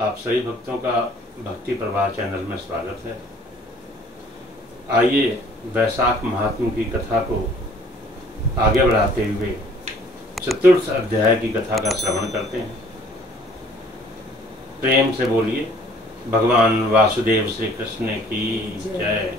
आप सभी भक्तों का भक्ति प्रवाह चैनल में स्वागत है। आइए वैशाख महात्म्य की कथा को आगे बढ़ाते हुए चतुर्थ अध्याय की कथा का श्रवण करते हैं। प्रेम से बोलिए भगवान वासुदेव श्री कृष्ण की जय।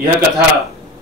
यह कथा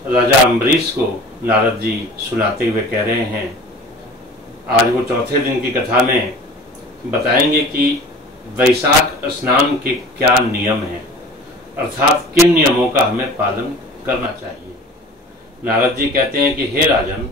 राजा अम्बरीश को नारद जी सुनाते हुए कह रहे हैं। आज वो चौथे दिन की कथा में बताएंगे कि वैशाख स्नान के क्या नियम हैं, अर्थात किन नियमों का हमें पालन करना चाहिए। नारद जी कहते हैं कि हे राजन,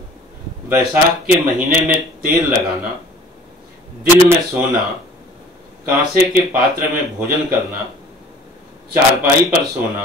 वैशाख के महीने में तेल लगाना, दिन में सोना, कांसे के पात्र में भोजन करना, चारपाई पर सोना,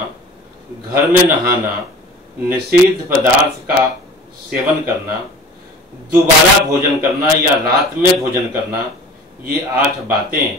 घर में नहाना, निषिद्ध पदार्थ का सेवन करना, दोबारा भोजन करना या रात में भोजन करना, ये 8 बातें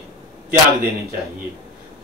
त्याग देनी चाहिए।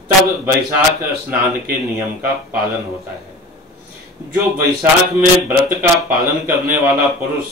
तब वैशाख स्नान के नियम का पालन होता है। जो वैशाख में व्रत का पालन करने वाला पुरुष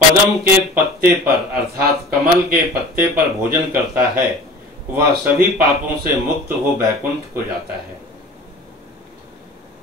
पद्म के पत्ते पर अर्थात कमल के पत्ते पर भोजन करता है, वह सभी पापों से मुक्त हो वैकुंठ को जाता है।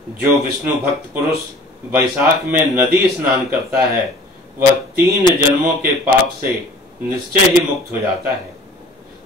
जो विष्णु भक्त पुरुष वैशाख में नदी स्नान करता है, वह 3 जन्मों के पाप से निश्चय ही मुक्त हो जाता है।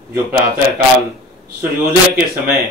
जो प्रातः काल सूर्योदय के समय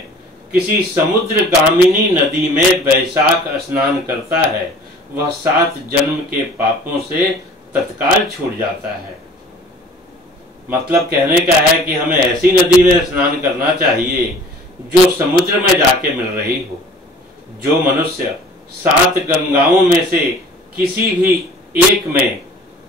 किसी समुद्र गामिनी नदी में वैशाख स्नान करता है, वह 7 जन्म के पापों से तत्काल छूट जाता है। मतलब कहने का है कि हमें ऐसी नदी में स्नान करना चाहिए जो समुद्र में जाके मिल रही हो। जो मनुष्य 7 गंगाओं में से किसी भी एक में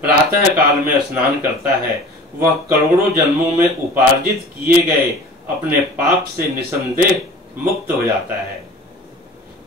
प्रातः काल में स्नान करता है, वह करोड़ों जन्मों में उपार्जित किए गए अपने पाप से निसंदेह मुक्त हो जाता है।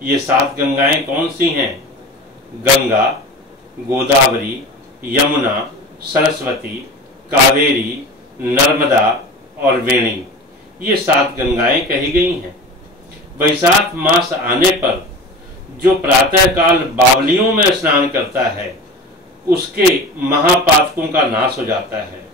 ये 7 गंगाएं कौन सी हैं? गंगा, गोदावरी, यमुना, सरस्वती, कावेरी, नर्मदा और वेणी, ये 7 गंगाएं कही गई हैं। वैशाख मास आने पर जो प्रातः काल बावलियों में स्नान करता है, उसके महापातकों का नाश हो जाता है।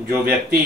जो व्यक्ति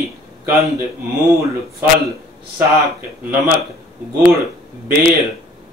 कंद, मूल, फल, शाक, नमक, गुड़, बेर,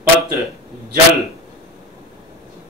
पत्र, जल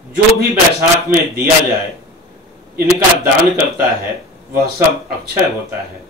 जो भी वैशाख में दिया जाए, इनका दान करता है, वह सब अक्षय होता है।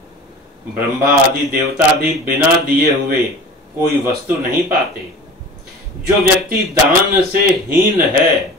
ब्रह्मा आदि देवता भी बिना दिए हुए कोई वस्तु नहीं पाते। जो व्यक्ति दान से हीन है,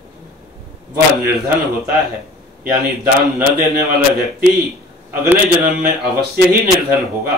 वह निर्धन होता है। यानी दान न देने वाला व्यक्ति अगले जन्म में अवश्य ही निर्धन होगा।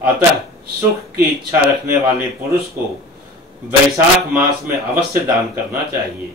अतः सुख की इच्छा रखने वाले पुरुष को वैशाख मास में अवश्य दान करना चाहिए।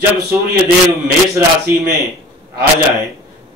जब सूर्य देव मेष राशि में आ जाएं,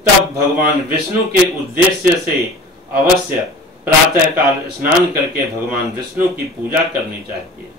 तब भगवान विष्णु के उद्देश्य से अवश्य प्रातः काल स्नान करके भगवान विष्णु की पूजा करनी चाहिए।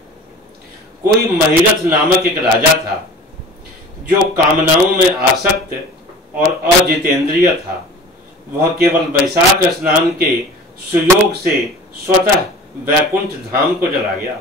कोई महिरथ नामक एक राजा था, जो कामनाओं में आसक्त और अजितेंद्रिय था। वह केवल वैशाख स्नान के सुयोग से स्वतः वैकुंठ धाम को चला गया।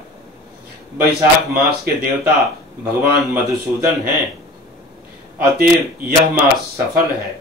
वैशाख मास के देवता भगवान मधुसूदन हैं, अतएव यह मास सफल है।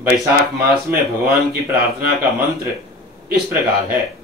वैशाख मास में भगवान की प्रार्थना का मंत्र इस प्रकार है: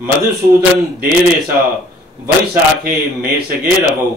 मधुसूदन देवेश वैशाखे मेषगे रवौ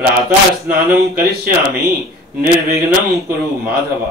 प्रातः स्नानम करिष्यामि निर्विघ्नं कुरु माधव।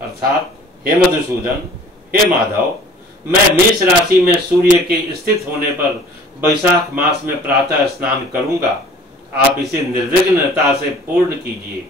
अर्थात हे मधुसूदन, हे माधव, मैं मेष राशि में सूर्य के स्थित होने पर वैशाख मास में प्रातः स्नान करूंगा। आप इसे निर्विघ्नता से पूर्ण कीजिए।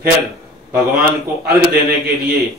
फिर भगवान को अर्घ देने के लिए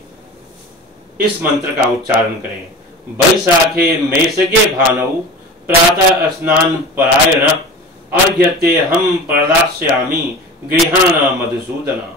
इस मंत्र का उच्चारण करें: वैशाखे मेषगे भानौ प्रातः स्नान परायण अर्घ्यते हम प्रदास्यामि गृहाण मधुसूदना।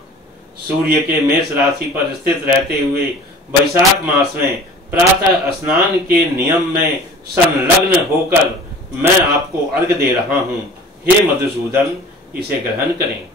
सूर्य के मेष राशि पर स्थित रहते हुए वैशाख मास में प्रातः स्नान के नियम में संलग्न होकर मैं आपको अर्घ दे रहा हूँ। हे मधुसूदन, इसे ग्रहण करें।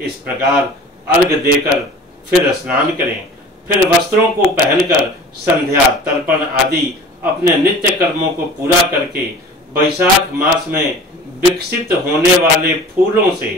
इस प्रकार अर्घ देकर फिर स्नान करें। फिर वस्त्रों को पहनकर संध्या, तर्पण आदि अपने नित्य कर्मों को पूरा करके वैशाख मास में विकसित होने वाले फूलों से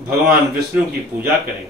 भगवान विष्णु की पूजा करें।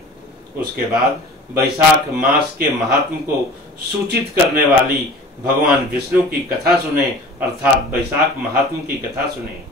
उसके बाद वैशाख मास के महात्म को सूचित करने वाली भगवान विष्णु की कथा सुने, अर्थात वैशाख महात्म की कथा सुने।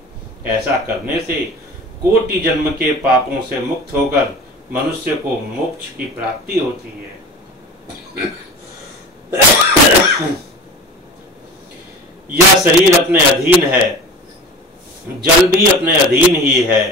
ऐसा करने से कोटि जन्म के पापों से मुक्त होकर मनुष्य को मोक्ष की प्राप्ति होती है। यह शरीर अपने अधीन है, जल भी अपने अधीन ही है,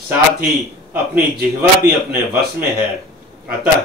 साथ ही अपनी जिह्वा भी अपने वश में है। अतः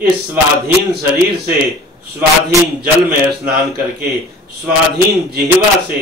इस स्वाधीन शरीर से स्वाधीन जल में स्नान करके स्वाधीन जिह्वा से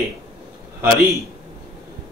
हरि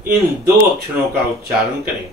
इन 2 अक्षरों का उच्चारण करें।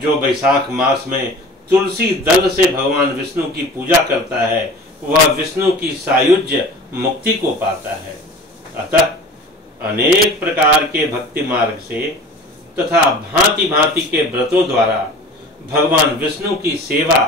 जो वैशाख मास में तुलसी दल से भगवान विष्णु की पूजा करता है वह विष्णु की सायुज्य मुक्ति को पाता है। अतः अनेक प्रकार के भक्ति मार्ग से तथा भांति भांति के व्रतों द्वारा भगवान विष्णु की सेवा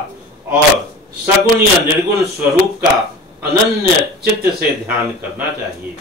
और सगुण या निर्गुण स्वरूप का अनन्य चित्त से ध्यान करना चाहिए।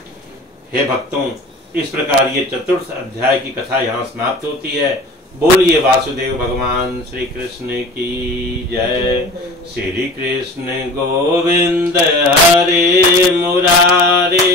हे भक्तों, इस प्रकार ये चतुर्थ अध्याय की कथा यहाँ समाप्त होती है। बोलिए वासुदेव भगवान श्री कृष्ण की जय। श्री कृष्ण गोविंद हरे मुरारे,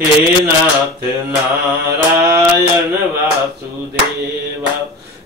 हे नाथ नारायण वासुदेवा,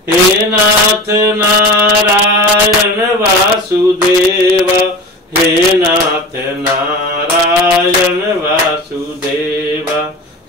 हे नाथ नारायण वासुदेवा, हे नाथ नारायण वासुदेवा।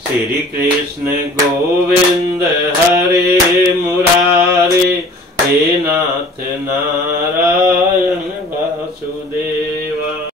श्री कृष्ण गोविंद हरे मुरारे, हे नाथ नारायण वासुदेव।